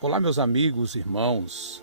Olá, meus amigos, irmãos,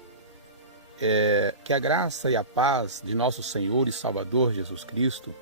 que a graça e a paz de nosso Senhor e Salvador Jesus Cristo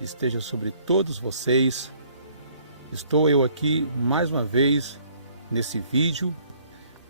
esteja sobre todos vocês. Estou eu aqui mais uma vez nesse vídeo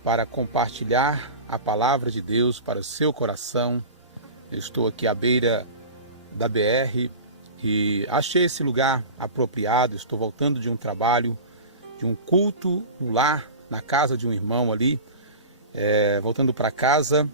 para compartilhar a palavra de Deus para o seu coração. Eu estou aqui à beira da BR e achei esse lugar apropriado. Estou voltando de um trabalho, de um culto no lar, na casa de um irmão ali, voltando para casa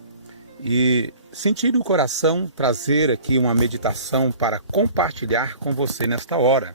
e senti no coração trazer aqui uma meditação para compartilhar com você nesta hora.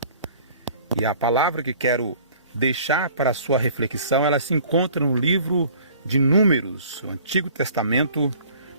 E a palavra que quero deixar para a sua reflexão, ela se encontra no livro de Números, o Antigo Testamento,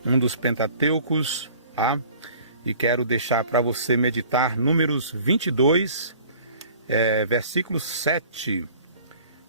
um dos Pentateucos, tá? E quero deixar para você meditar Números 22, versículo 7.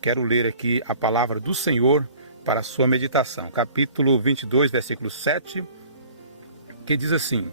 Quero ler aqui a palavra do Senhor para a sua meditação. Capítulo 22, versículo 7, que diz assim: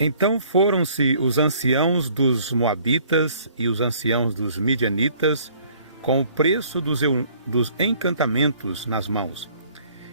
Então foram-se os anciãos dos Moabitas e os anciãos dos Midianitas com o preço dos encantamentos nas mãos.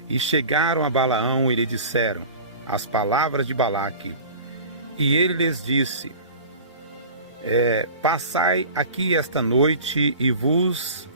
E chegaram a Balaão e lhe disseram as palavras de Balaque. E ele lhes disse: Passai aqui esta noite e vos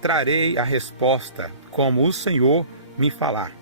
trarei a resposta, como o Senhor me falar.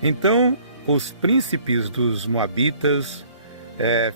Então os príncipes dos Moabitas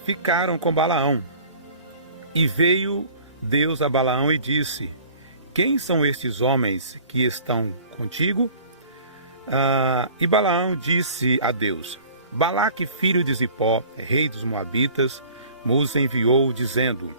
ficaram com Balaão. E veio Deus a Balaão e disse: Quem são estes homens que estão contigo? E Balaão disse a Deus: Balaque, filho de Zipó, rei dos Moabitas, nos enviou, dizendo: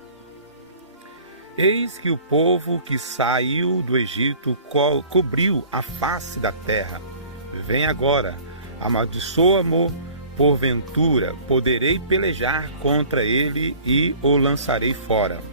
Eis que o povo que saiu do Egito cobriu a face da terra. Vem agora, amaldiçoa-mo, porventura poderei pelejar contra ele e o lançarei fora.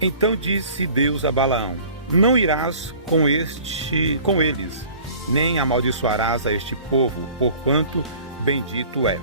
Então disse Deus a Balaão: Não irás com eles, nem amaldiçoarás a este povo, porquanto bendito é.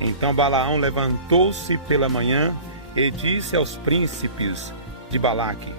Então Balaão levantou-se pela manhã e disse aos príncipes de Balaque: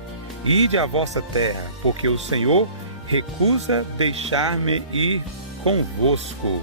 Ide à vossa terra, porque o Senhor recusa deixar-me ir convosco.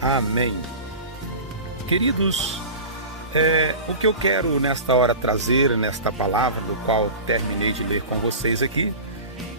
Amém. Queridos, o que eu quero nesta hora trazer, nesta palavra, do qual terminei de ler com vocês aqui,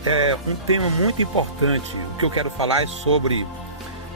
é um tema muito importante. O que eu quero falar é sobre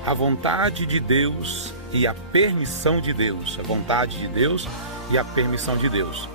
a vontade de Deus e a permissão de Deus. A vontade de Deus e a permissão de Deus.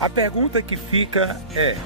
A pergunta que fica é: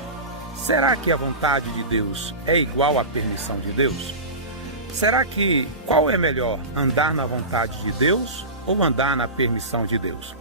será que a vontade de Deus é igual à permissão de Deus? Será que qual é melhor, andar na vontade de Deus ou andar na permissão de Deus?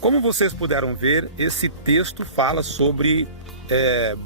Como vocês puderam ver, esse texto fala sobre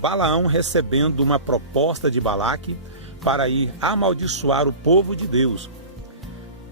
Balaão recebendo uma proposta de Balaque para ir amaldiçoar o povo de Deus.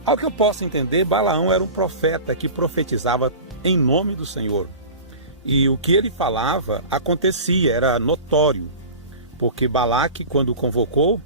Ao que eu posso entender, Balaão era um profeta que profetizava em nome do Senhor. E o que ele falava acontecia, era notório. Porque Balaque, quando o convocou,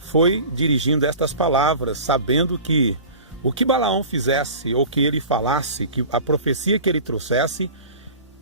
foi dirigindo estas palavras, sabendo que o que Balaão fizesse, ou que ele falasse, que a profecia que ele trouxesse,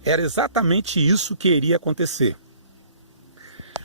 era exatamente isso que iria acontecer.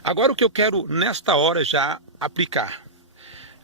Agora o que eu quero nesta hora já aplicar.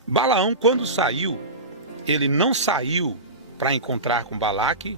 Balaão, quando saiu, ele não saiu para encontrar com Balaque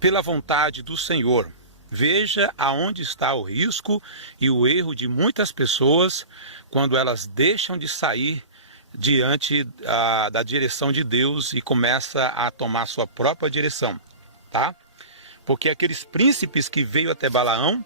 pela vontade do Senhor. Veja aonde está o risco e o erro de muitas pessoas quando elas deixam de sair diante da direção de Deus e começa a tomar sua própria direção, tá? Porque aqueles príncipes que veio até Balaão,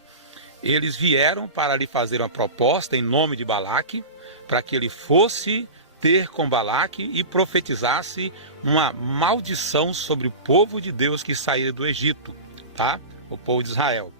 eles vieram para lhe fazer uma proposta em nome de Balaque, para que ele fosse ter com Balaque e profetizasse uma maldição sobre o povo de Deus que saíra do Egito, tá? O povo de Israel.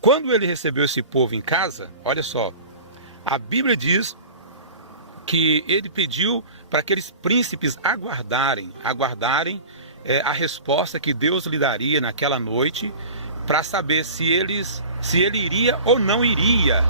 Quando ele recebeu esse povo em casa, olha só, a Bíblia diz que ele pediu para aqueles príncipes aguardarem a resposta que Deus lhe daria naquela noite, para saber se ele iria ou não iria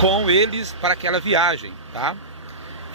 com eles para aquela viagem, tá?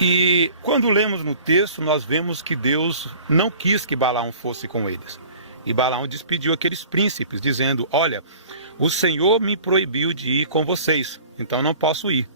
E quando lemos no texto, nós vemos que Deus não quis que Balaão fosse com eles. E Balaão despediu aqueles príncipes, dizendo: olha, o Senhor me proibiu de ir com vocês. então não posso ir.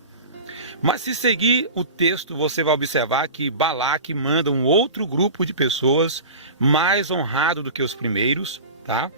Mas se seguir o texto, você vai observar que Balaque manda um outro grupo de pessoas mais honrado do que os primeiros, tá?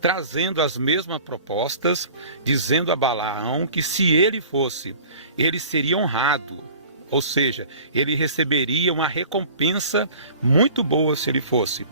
Trazendo as mesmas propostas, dizendo a Balaão que se ele fosse, ele seria honrado, ou seja, ele receberia uma recompensa muito boa se ele fosse.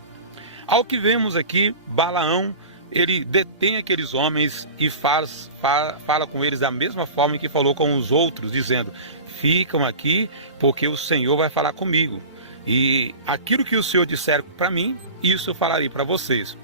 Ao que vemos aqui, Balaão, ele detém aqueles homens e fala com eles da mesma forma que falou com os outros, dizendo: ficam aqui porque o Senhor vai falar comigo. E aquilo que o Senhor disser para mim, isso eu falarei para vocês.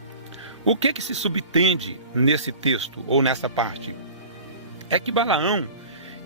O que se subtende nesse texto ou nessa parte? É que Balaão,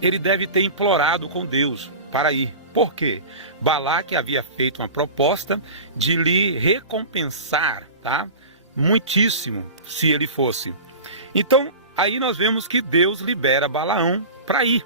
ele deve ter implorado com Deus para ir. Por quê? Balaque havia feito uma proposta de lhe recompensar, tá? Muitíssimo, se ele fosse. Então, aí nós vemos que Deus libera Balaão para ir.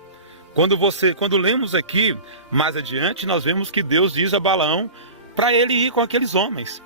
Quando lemos aqui, mais adiante, nós vemos que Deus diz a Balaão para ele ir com aqueles homens.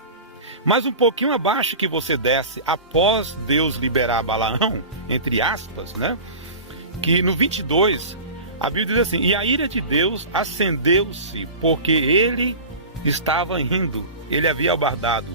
Mas um pouquinho abaixo que você desce, após Deus liberar Balaão, entre aspas, né? Que no 22, a Bíblia diz assim: e a ira de Deus acendeu-se, porque ele estava indo, ele havia albardado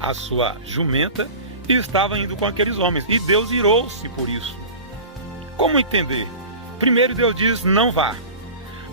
a sua jumenta e estava indo com aqueles homens. E Deus irou-se por isso. Como entender? Primeiro Deus diz: não vá.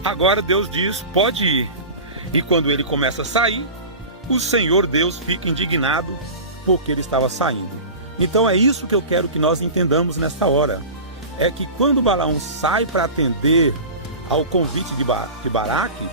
Agora Deus diz: pode ir. E quando ele começa a sair, o Senhor Deus fica indignado porque ele estava saindo. Então é isso que eu quero que nós entendamos nesta hora. É que quando Balaão sai para atender ao convite de Balaque,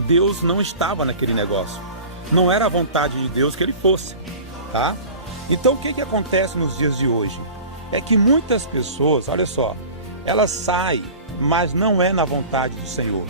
Deus não estava naquele negócio. Não era a vontade de Deus que ele fosse, tá? Então o que acontece nos dias de hoje? É que muitas pessoas, olha só, elas saem, mas não é na vontade do Senhor.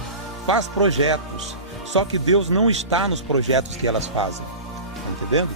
Faz projetos, só que Deus não está nos projetos que elas fazem, tá entendendo?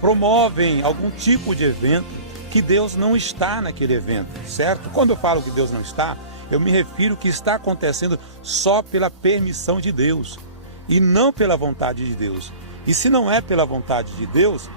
Promovem algum tipo de evento que Deus não está naquele evento, certo? Quando eu falo que Deus não está, eu me refiro que está acontecendo só pela permissão de Deus e não pela vontade de Deus. E se não é pela vontade de Deus,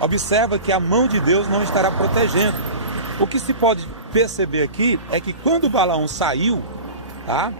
observa que a mão de Deus não estará protegendo. O que se pode perceber aqui é que quando Balaão saiu, tá?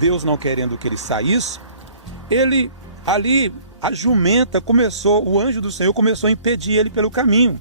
Deus não querendo que ele saísse, a jumenta começou, o anjo do Senhor começou a impedir ele pelo caminho.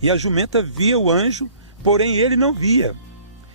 E a jumenta via o anjo, porém ele não via.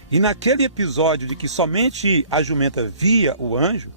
E naquele episódio de que somente a jumenta via o anjo,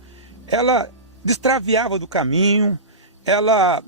ela destraviava do caminho, ela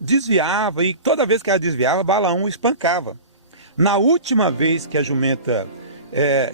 desviava, e toda vez que ela desviava, Balaão o espancava. Na última vez que a jumenta,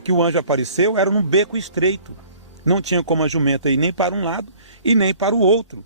que o anjo apareceu, era num beco estreito. Não tinha como a jumenta ir nem para um lado e nem para o outro.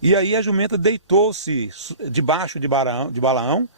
E aí a jumenta deitou-se debaixo de Balaão,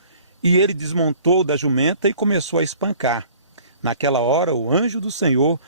e ele desmontou da jumenta e começou a espancar. Naquela hora, o anjo do Senhor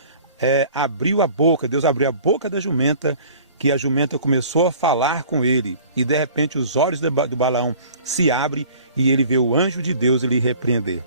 abriu a boca, Deus abriu a boca da jumenta, que a jumenta começou a falar com ele. E de repente os olhos do Balaão se abrem e ele vê o anjo de Deus lhe repreender.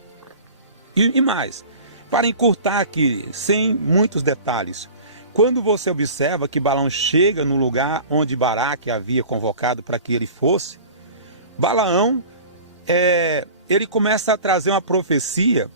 E mais, para encurtar aqui, sem muitos detalhes, quando você observa que Balaão chega no lugar onde Balaque havia convocado para que ele fosse, Balaão, ele começa a trazer uma profecia,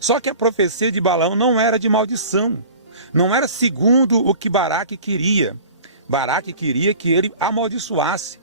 só que a profecia de Balaão não era de maldição, não era segundo o que Balaque queria. Balaque queria que ele amaldiçoasse,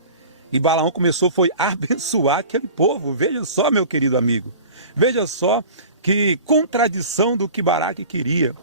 e Balaão foi abençoar aquele povo. Veja só, meu querido amigo, veja só que contradição do que Balaque queria.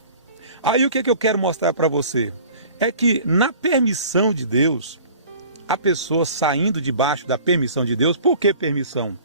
Aí o que eu quero mostrar para você? É que na permissão de Deus, a pessoa saindo debaixo da permissão de Deus. Por que permissão?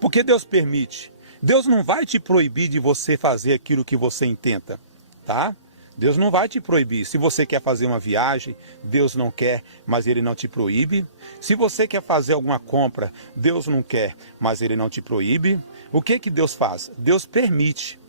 Porque Deus permite. Deus não vai te proibir de você fazer aquilo que você intenta, tá? Deus não vai te proibir. Se você quer fazer uma viagem, Deus não quer, mas Ele não te proíbe. Se você quer fazer alguma compra, Deus não quer, mas Ele não te proíbe. O que Deus faz? Deus permite.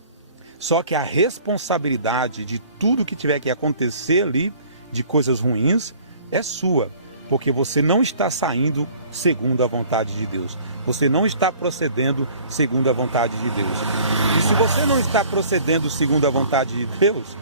Só que a responsabilidade de tudo que tiver que acontecer ali, de coisas ruins, é sua. Porque você não está saindo segundo a vontade de Deus. Você não está procedendo segundo a vontade de Deus. E se você não está procedendo segundo a vontade de Deus,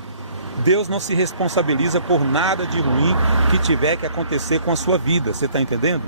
Deus não se responsabiliza por nada de ruim que tiver que acontecer com a sua vida. Você está entendendo?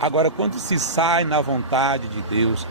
Agora, quando se sai na vontade de Deus,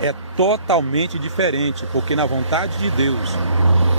é totalmente diferente, porque na vontade de Deus,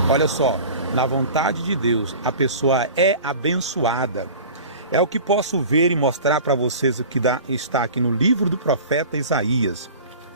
Olha só, na vontade de Deus, a pessoa é abençoada. É o que posso ver e mostrar para vocês o que está aqui no livro do profeta Isaías.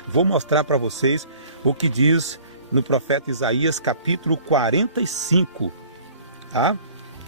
Vou mostrar para vocês o que diz no profeta Isaías, capítulo 45, tá?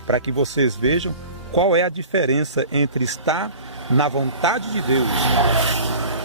Para que vocês vejam qual é a diferença entre estar na vontade de Deus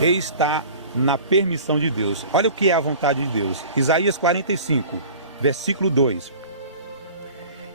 e estar na permissão de Deus. Olha o que é a vontade de Deus. Isaías 45, versículo 2.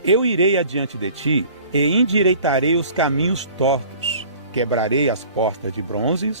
Eu irei adiante de ti e endireitarei os caminhos tortos, quebrarei as portas de bronze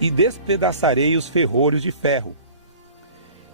e despedaçarei os ferrolhos de ferro.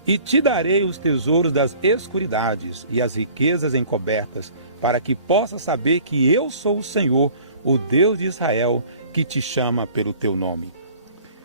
E te darei os tesouros das escuridades e as riquezas encobertas, para que possas saber que eu sou o Senhor, o Deus de Israel, que te chama pelo teu nome.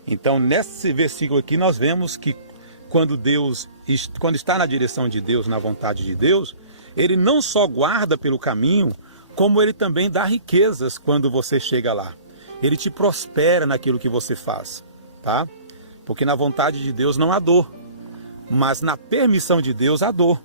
Então, nesse versículo aqui, nós vemos que quando está na direção de Deus, na vontade de Deus, Ele não só guarda pelo caminho, como Ele também dá riquezas quando você chega lá. Ele te prospera naquilo que você faz, tá? Porque na vontade de Deus não há dor, mas na permissão de Deus há dor.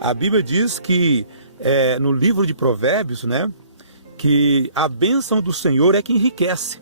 A Bíblia diz que no livro de Provérbios, né, que a bênção do Senhor é que enriquece.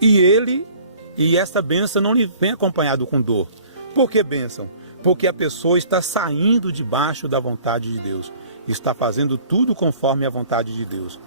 E essa bênção não lhe vem acompanhado com dor. Por que bênção? Porque a pessoa está saindo debaixo da vontade de Deus. Está fazendo tudo conforme a vontade de Deus.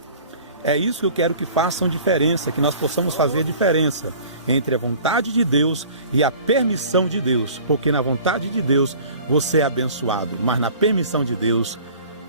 É isso que eu quero que façam diferença, que nós possamos fazer diferença entre a vontade de Deus e a permissão de Deus. Porque na vontade de Deus você é abençoado, mas na permissão de Deus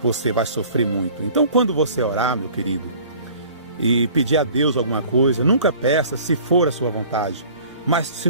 você vai sofrer muito. Então, quando você orar, meu querido, e pedir a Deus alguma coisa, nunca peça se for a sua vontade. Mas,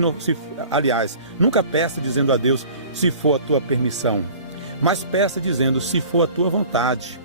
aliás, nunca peça dizendo a Deus se for a tua permissão. Mas peça dizendo se for a tua vontade.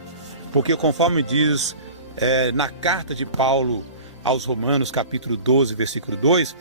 Porque conforme diz na carta de Paulo aos Romanos, capítulo 12, versículo 2,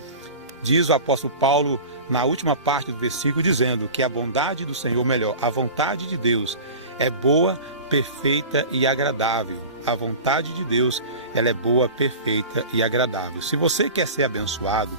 diz o apóstolo Paulo, na última parte do versículo, dizendo que a bondade do Senhor, melhor, a vontade de Deus é boa, perfeita e agradável. A vontade de Deus, ela é boa, perfeita e agradável. Se você quer ser abençoado,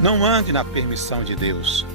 não ande na permissão de Deus,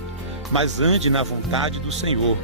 mas ande na vontade do Senhor,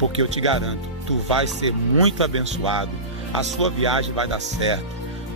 porque eu te garanto, tu vais ser muito abençoado, a sua viagem vai dar certo,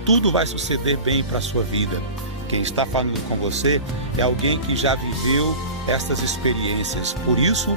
tudo vai suceder bem para a sua vida. Quem está falando com você é alguém que já viveu estas experiências, por isso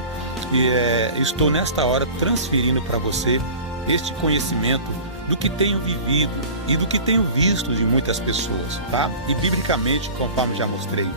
estou nesta hora transferindo para você este conhecimento do que tenho vivido e do que tenho visto de muitas pessoas, tá? E biblicamente, conforme já mostrei,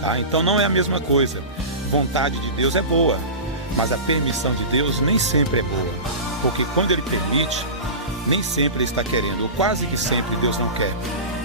tá? Então não é a mesma coisa. Vontade de Deus é boa, mas a permissão de Deus nem sempre é boa, porque quando Ele permite, nem sempre Ele está querendo, ou quase que sempre Deus não quer.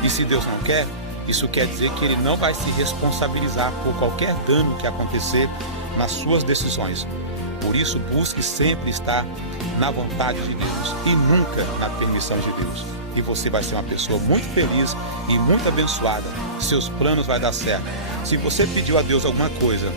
E se Deus não quer, isso quer dizer que Ele não vai se responsabilizar por qualquer dano que acontecer nas suas decisões. Por isso, busque sempre estar na vontade de Deus e nunca na permissão de Deus. E você vai ser uma pessoa muito feliz e muito abençoada. Seus planos vão dar certo. Se você pediu a Deus alguma coisa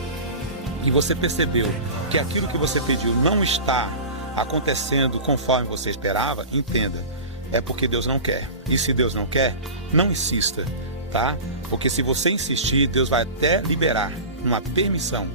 e você percebeu que aquilo que você pediu não está acontecendo conforme você esperava, entenda, é porque Deus não quer. E se Deus não quer, não insista, tá? Porque se você insistir, Deus vai até liberar uma permissão.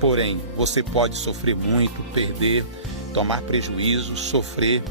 Porém, você pode sofrer muito, perder, tomar prejuízo, sofrer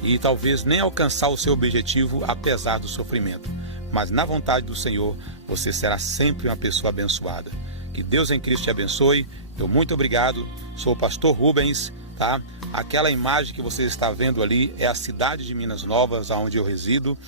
e talvez nem alcançar o seu objetivo apesar do sofrimento. Mas na vontade do Senhor, você será sempre uma pessoa abençoada. Que Deus em Cristo te abençoe. Eu muito obrigado. Sou o pastor Rubens, tá? Aquela imagem que você está vendo ali é a cidade de Minas Novas, onde eu resido.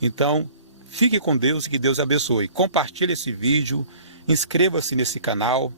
Então, fique com Deus e que Deus abençoe. Compartilhe esse vídeo, inscreva-se nesse canal.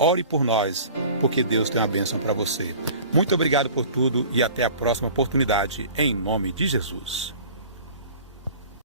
Ore por nós, porque Deus tem uma bênção para você. Muito obrigado por tudo e até a próxima oportunidade, em nome de Jesus.